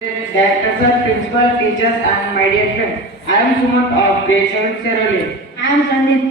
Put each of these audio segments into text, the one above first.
Directors, principal, teachers, and my dear friends. I am Sumant of grade 7 Cerulean. I am Sandeep.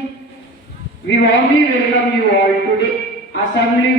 We warmly welcome you all today. Assembly,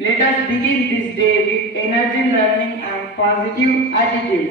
let us begin this day with energy, learning, and positive attitude.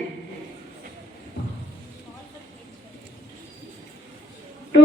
To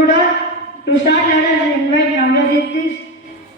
start, let us invite Navjot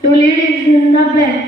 to lead us in the pledge.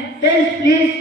Please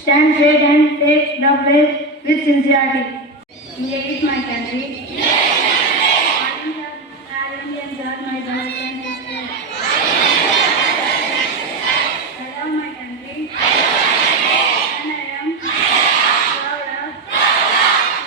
stand straight and take the pledge with sincerity. India is my country. Indians are my brothers and sisters. I love my country and I am proud of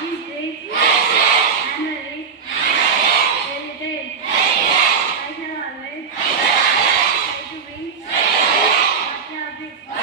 its rich and the rich heritage. I shall always try to be part of it. I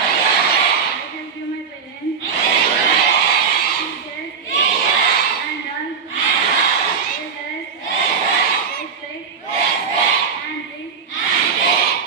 shall give my parents, teachers, and all elders respect and treat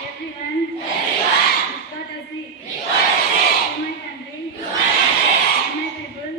everyone with courtesy. To my country and my people,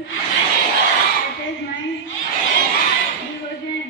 it is my devotion.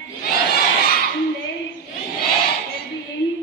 In their well-being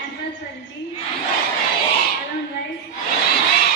and prosperity, along life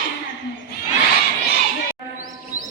and happiness.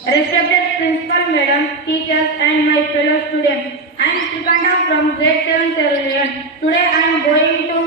Respected Principal Madam, teachers and my fellow students, I am Srikanta from grade 7 Cerulean. Today I am going to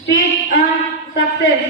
speak on success.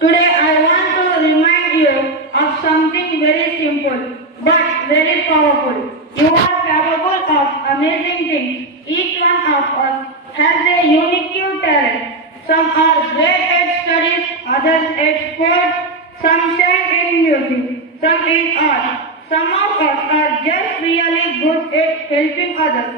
Today I want to remind you of something very simple but very powerful. You are capable of amazing things. Each one of us has a unique talent. Some are great at studies, others at sports, some shine in music, some in art. Some of us are just really good at helping others.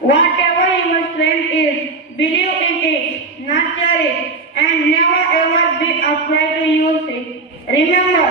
Whatever your strength is, believe in it, nurture it, and never ever be afraid to use it. Remember,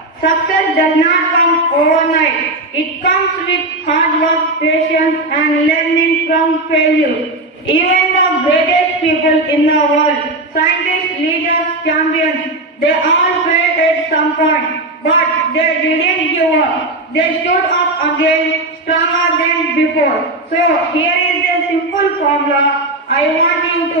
success does not come overnight. It comes with hard work, patience, and learning from failure. Even the greatest people in the world, scientists, leaders, champions, they all failed at some point, but they didn't give up. They stood up again, stronger than before. So here is a simple formula I want you to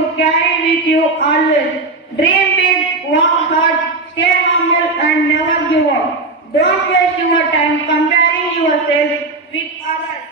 carry with you always. Dream big, work hard, stay humble, and never give up. Don't waste your time comparing yourself with others.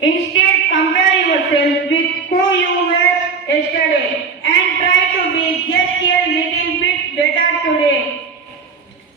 Instead, compare yourself with who you were yesterday and try to be just a little bit better today.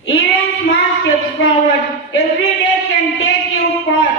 Even small steps forward every day can take you far.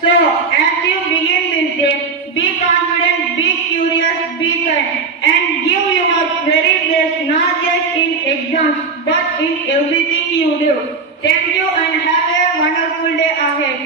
So, as you begin this day, be confident, be curious, be kind, and give your very best not just in exams but in everything you do. Thank you and have a wonderful day ahead.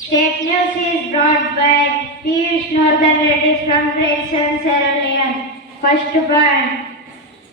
State news is brought by Piyush Northern Reddy from grade 7 Cerulean. First point.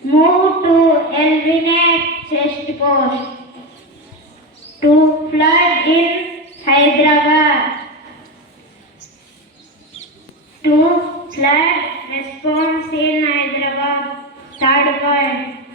Move to eliminate chest post. To flood in Hyderabad. To flood response in Hyderabad. Third point.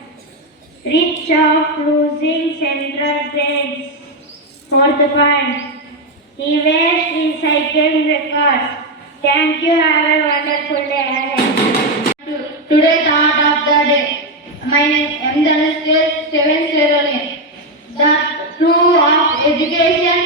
Risk of losing central grades. Fourth point. E-waste recycling records. Thank you. Have a wonderful day ahead. Today thought of the day. My name is Dhanasya 7 Cerulean. The truth of education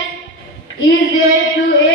is there to a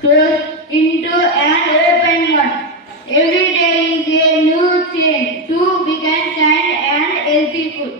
close into an open one. Every day is a new change to become kind and healthy food.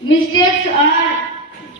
Mistakes are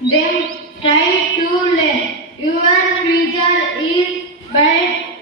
them try to learn. Your future is by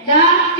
the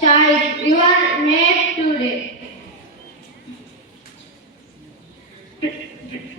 choice you are made today.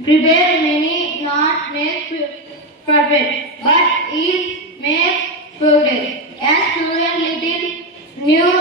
Prepare many, not make perfect, but is make progress. As student little new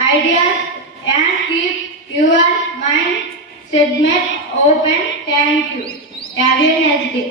ideas and keep your mind segment open. Thank you. Have a nice day.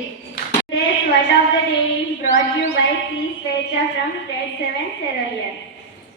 Today's word of the day is brought to you by C. Svecha from grade 7 Cerulean.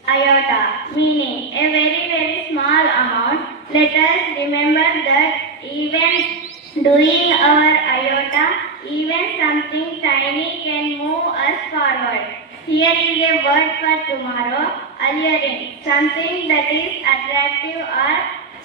Iota, meaning a very small amount. Let us remember that even doing our iota Even something tiny can move us forward. Here is a word for tomorrow, alluring, something that is attractive or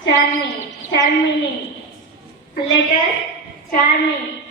charming.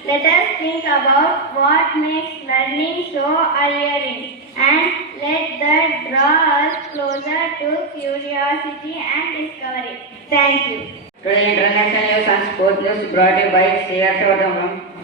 Let us think about what makes learning so alluring and let that draw us closer to curiosity and discovery. Thank you. Today international news and sports news brought to you by CR from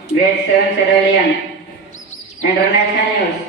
grade 7 Cerulean. International news.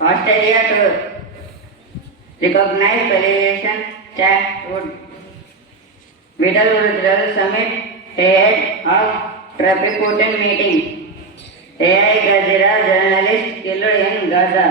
Australia to recognize television chat would Vital Summit ahead of Triplicate meeting. AI Gazira journalist killed in Gaza.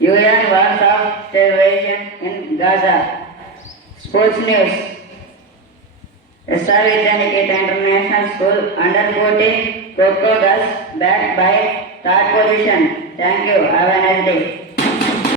UN warns of starvation in Gaza. Sports news. SR Vidyaniketa International School under 14 Coco Girls backed by third position. Thank you. Have a nice day.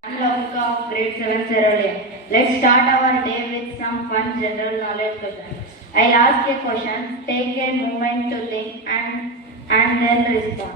Of grade 7 Cerulean. Let's start our day with some fun general knowledge questions. I'll ask a question, take a moment to think and then respond.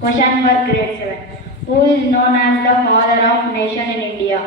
Question for grade 7. Who is known as the father of nation in India?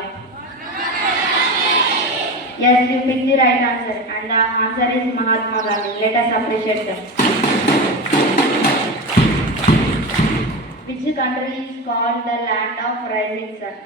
Yes, you picked the right answer and the answer is Mahatma Gandhi. Let us appreciate them. Which country is called the land of rising sun?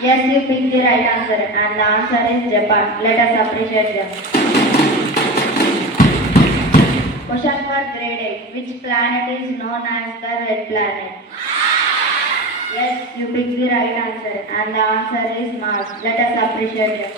Yes, you picked the right answer and the answer is Japan. Let us appreciate them. Question for grade 8. Which planet is known as the red planet? Yes, you picked the right answer and the answer is Mars. Let us appreciate them.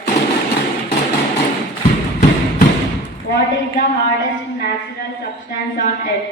What is the hardest natural substance on earth?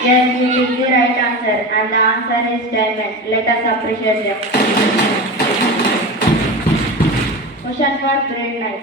Yes, you picked the right answer and the answer is diamond. Let us appreciate them. Question for grade 9.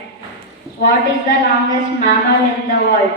What is the longest mammal in the world?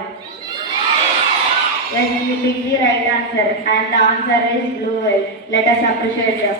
Yes, you picked the right answer and the answer is blue whale. Let us appreciate them.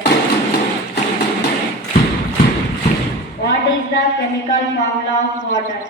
What is the chemical formula of water?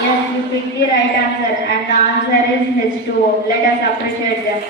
Yes, you picked the right answer and the answer is H2O. Let us appreciate them.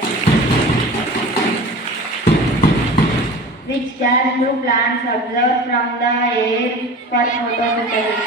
Which gas do plants absorb from the air for photosynthesis?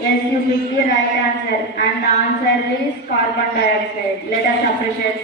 Yes, you picked the right answer and the answer is carbon dioxide. Let us appreciate.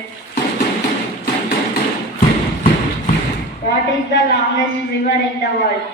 What is the longest river in the world?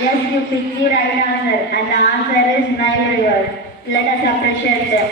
Yes, you picked the right answer and the answer is Nile River. Let us appreciate them.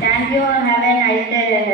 Thank you. Have a nice day ahead.